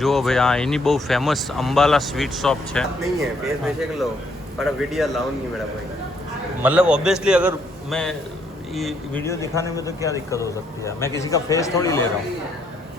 જો ભાઈ આ એની બહુ ફેમસ અંબાલા स्वीट शॉप है। नहीं है फेस पे चेक लो पर वीडियो अलाउ नहीं मेरा भाई। मतलब ऑब्वियसली अगर मैं ये वीडियो दिखाने में तो क्या दिक्कत हो सकती है, मैं किसी का फेस थोड़ी ले रहा हूँ।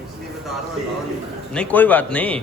इसलिए बता रहा हूँ अलाउ नहीं। नहीं कोई बात नहीं,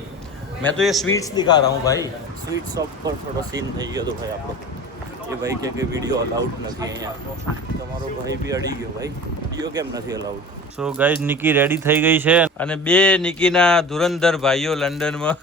मैं तो ये स्वीट्स दिखा रहा हूँ भाई। स्वीट शॉप पर थोड़ा सीन થઈ ગયો તો ભાઈ આપણો એ ભાઈ કે વિડીયો અલાઉડ નથી અહીંયા। તમારો ભાઈ બી અડી ગયો ભાઈ, વિડીયો કેમ નથી allowed. So guys Niki ready થઈ ગઈ છે અને બે નિકીના ધુરંધર ભાઈઓ લંડનમાં।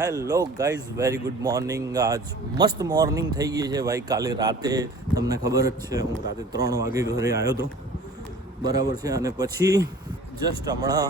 Hello guys, very good morning. આજ મસ્ત મોર્નિંગ થઈ ગઈ છે ભાઈ। કાલે રાતે તમને ખબર જ છે હું રાતે 3 વાગે ઘરે આવ્યો હતો બરાબર છે, અને પછી જસ્ટ હમણાં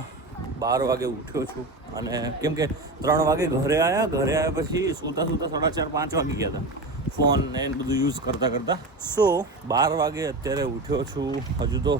12 વાગે ઉઠ્યો છું। અને કેમ કે 3 વાગે ઘરે આવ્યા પછી સૂતા 4:30-5 વાગી ગયા હતા ફોન ને બધું યુઝ કરતાં। સો 12 વાગે અત્યારે ઉઠ્યો છું। હજુ તો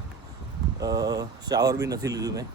શાવર બી નથી લીધું મેં,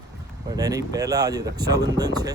બટ એની પહેલાં આજે રક્ષાબંધન છે।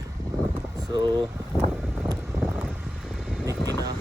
સો નિકીના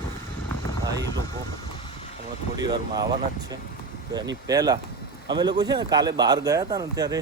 ભાઈ લોકો હમણાં થોડી વારમાં આવવાના જ છે, તો એની પહેલાં અમે લોકો છે ને કાલે બહાર ગયા હતા ને ત્યારે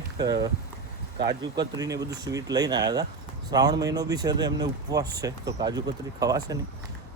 કાજુ કતરીને બધું સ્વીટ લઈને આવ્યા હતા। શ્રાવણ મહિનો બી છે તો એમને ઉપવાસ છે, તો કાજુ કતરી ખવાશે નહીં,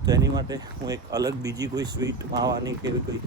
તો એની માટે હું એક અલગ બીજી કોઈ સ્વીટ માવાની કે એવી કોઈ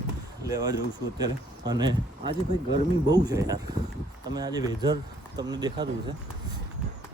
લેવા જાઉં છું અત્યારે। અને આજે ભાઈ ગરમી બહુ છે યાર। તમે આજે વેધર તમને દેખાતું છે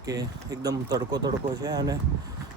કે એકદમ તડકો છે અને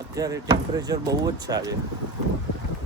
અત્યારે ટેમ્પરેચર બહુ જ છે। આજે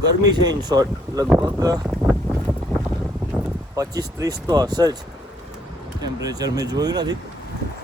ગરમી છે, ઇન શોર્ટ લગભગ 25-30 તો હશે જ ટેમ્પરેચર, મેં જોયું નથી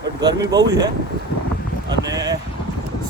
બટ ગરમી બહુ છે। અને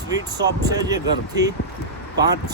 સ્વીટ શોપ છે જે ઘરથી 5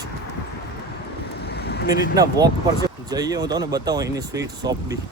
મિનિટના વોક પર છે। જઈએ હું તમને બતાવું અહીંની સ્વીટ શોપ બી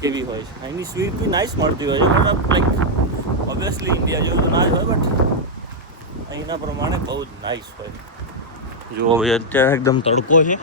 કેવી હોય છે। અહીંની સ્વીટ બી નાઇસ મળતી હોય છે, મતલબ લાઈક ઓબ્વિયસલી ઇન્ડિયા જેવું તો ના જ હોય, બટ અહીંના પ્રમાણે બહુ જ નાઇસ હોય। જુઓ ભાઈ અત્યારે એકદમ તડકો છે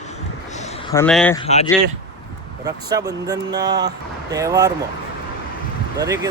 અને આજે રક્ષાબંધનના તહેવારમાં દરેક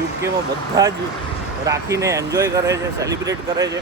યુકેમાં બધા જ રાખીને એન્જોય કરે છે, સેલિબ્રેટ કરે છે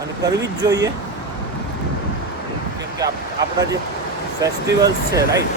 અને કરવી જ જોઈએ, કેમ કે આપણા જે ફેસ્ટિવલ્સ છે રાઈટ,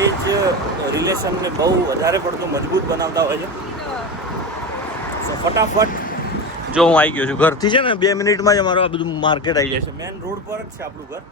એ જ રિલેશનને બહુ વધારે પડતું મજબૂત બનાવતા હોય છે। સો ફટાફટ જો હું આવી ગયો છું ઘરથી, છે ને 2 મિનિટમાં જ અમારું આ બધું માર્કેટ આવી જાય છે। મેન રોડ પર જ છે આપણું ઘર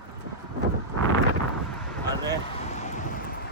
અને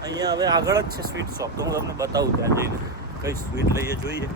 અહીંયા હવે આગળ જ છે સ્વીટ શોપ, તો હું તમને બતાવું ત્યાં જઈને કઈ સ્વીટ લઈએ જોઈએ।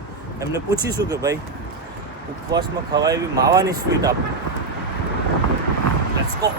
એમને પૂછીશું કે ભાઈ ઉપવાસમાં ખવાય એવી માવાની સ્વીટ આપો। Let's go.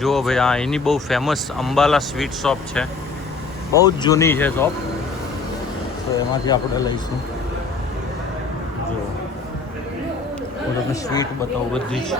જો ભાઈ આ એની બહુ ફેમસ અંબાલા સ્વીટ શોપ છે, બહુ જ જૂની છે શોપ, તો એમાંથી આપણે લઈશું। જો હું તમને સ્વીટ બતાવું, બધી જ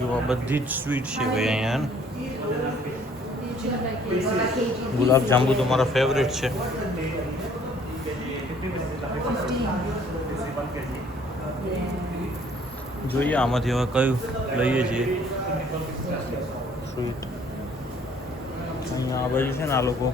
જો બધી જ સ્વીટ છે ભાઈ અહીંયા। ગુલાબ જાંબુ તો મારા ફેવરેટ છે। જોઈએ આમાંથી હવે કયું લઈએ છીએ સ્વીટ। અહીંયા આ બાજુ છે ને આ લોકો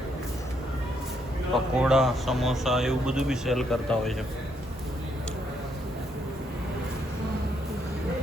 પકોડા, સમોસા એવું બધું બી સેલ કરતા હોય છે।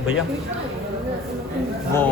भैया वो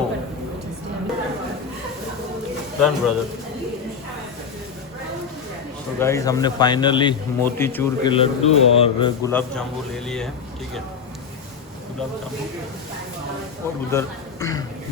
डन ब्रदर। तो गाइस हमने फाइनली मोतीचूर के लड्डू और गुलाब जामुन ले लिए हैं, ठीक है, गुलाब जामुन और उधर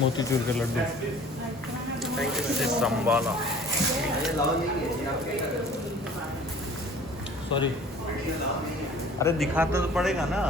मोतीचूर के लड्डू। संभाला सॉरी, अरे दिखाना तो पड़ेगा ना,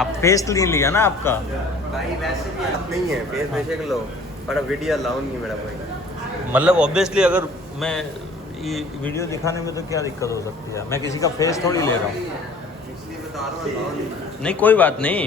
आप फेस नहीं लिया ना आपका भाई। वैसे भी आप नहीं है फेस पे चेक लो पर वीडियो अलाउ नहीं मेरा भाई। मतलब ऑब्वियसली अगर मैं ये वीडियो दिखाने में तो क्या दिक्कत हो सकती है, मैं किसी का फेस थोड़ी ले रहा हूँ। इसलिए बता रहा हूँ अलाउ नहीं। नहीं कोई बात नहीं,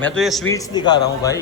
मैं तो ये स्वीट्स दिखा रहा हूँ भाई।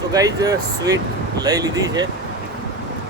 सो गाइज स्वीट લઈ લીધી છે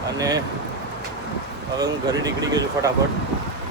અને હવે હું ઘરે નીકળી ગયો છું ફટાફટ।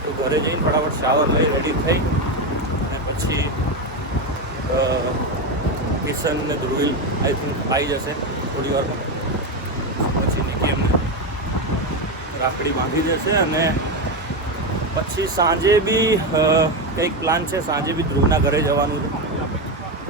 તો ઘરે જઈને ફટાફટ શાવર લઈ રેડી થઈ અને પછી કિશન ને ધ્રુવિલ આઈ થિંક આવી જશે થોડી વારમાં। પછી નીકળી એમને રાખડી બાંધી દેશે અને પછી સાંજે બી કંઈક પ્લાન છે, સાંજે બી ધ્રુવના ઘરે જવાનું છે,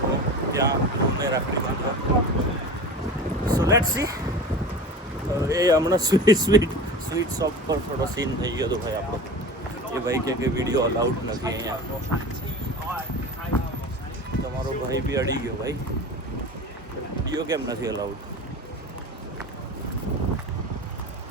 તો ત્યાં રૂમે રાખડી બાંધવા. So let's see. એ હમણાં સ્વીટ શોપ પર થોડો સીન થઈ ગયો હતો ભાઈ આપણો. એ ભાઈ કે વિડીયો અલાઉડ નથી અહીંયા. તમારો ભાઈ બી અડી ગયો ભાઈ. વિડીયો કેમ નથી અલાઉડ?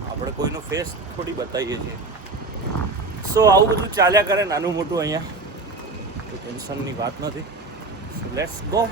આપણે કોઈનો ફેસ થોડી બતાવીએ છીએ. સો આવું બધું ચાલ્યા કરે નાનું મોટું અહીંયા. તો ટેન્શનની વાત નથી. So let's go.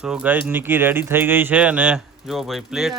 So guys Niki ready થઈ ગઈ છે અને જો ભાઈ પ્લેટ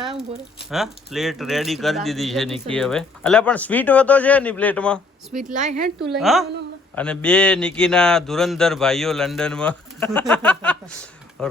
પ્લેટ રેડી કરી દીધી છે નિકી હવે. એટલે પણ સ્વીટ હોતો છે ની પ્લેટમાં. સ્વીટ લાય હે તું લઈ હા અને બે નિકીના ધુરંધર ભાઈઓ લંડનમાં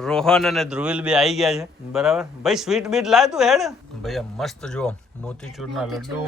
રોહન અને ધ્રુવિલ બે આવી ગયા છે. બરાબર ભાઈ સ્વીટ બીટ લાય તું હેડ. ભાઈ આ મસ્ત જો મોતીચૂરના લડ્ડુ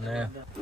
અને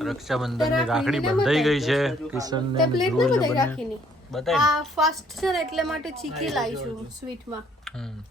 રક્ષાબંધનની રાખડી બંધાઈ ગઈ છે. કિશન ને ધ્રુવ ને બંને બતાય. આ ફાસ્ટ છે ને એટલે માટે ચીકી લાવી છું સ્વીટમાં.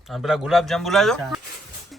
અને પેલા ગુલાબ જાંબુ લાજો.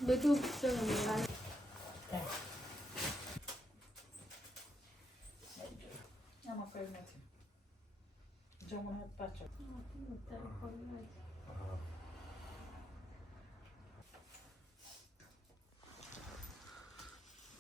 બધું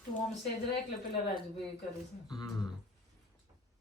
તું આમ સેજ રે એટલે પેલા રાજુભાઈ કરીશ ને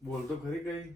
બોલ તો ખરી કઈ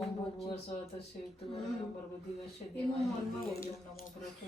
ઓમ બહુ વર્ષો તો શિવ તું નંબર બધી વર્ષે દેવાની નમો પ્રભુ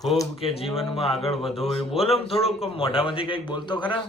ખૂબ કે જીવનમાં આગળ વધો એ બોલો થોડુંક મોઢામાંથી કંઈક બોલતો ખરા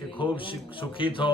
કે ખૂબ સુખી થો.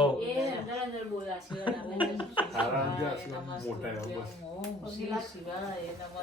તારા અંગે આટલા મોટા એવા બસ ઓમ શ્રી શિવાય નમઃ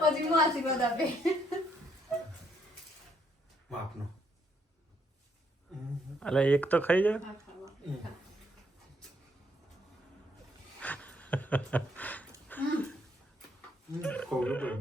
પછી હું આશીર્વાદ આપે. માપનો અલે એક તો ખાઈ જાય. ખોરું પણ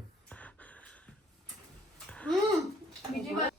બીજી વાત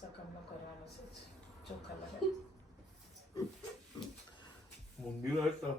સકમ નો કરવાનો છે ચોખ્ખા લાગે ઊંધિયું હોય તો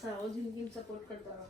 સારો જિંદગી સપોર્ટ કરતા રહો.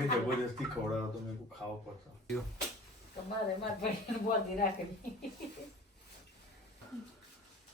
એ જબરદસ્તી ખવડાવો તો મેં ખાવો પડશે. તમારે માર ભાઈ બોધી રાખડી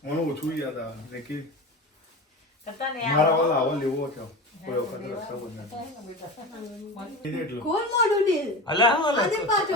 મને ઓછું યાદ આવે ને કે કરતા ને મારા વાળા આવો લેવો છે કોઈ વખત રક્ષાબંધન એટલું કોણ મોઢું નીલ અલા આજે પાછો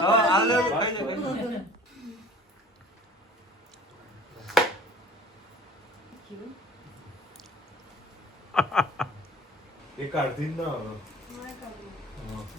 એ કાઢી ના આવે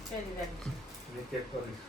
પેલી રાખડી ને ચેક કરીશ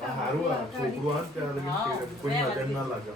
સારું આવે છોકરું આવે ને ત્યારે કોઈ નજર ના લાગે.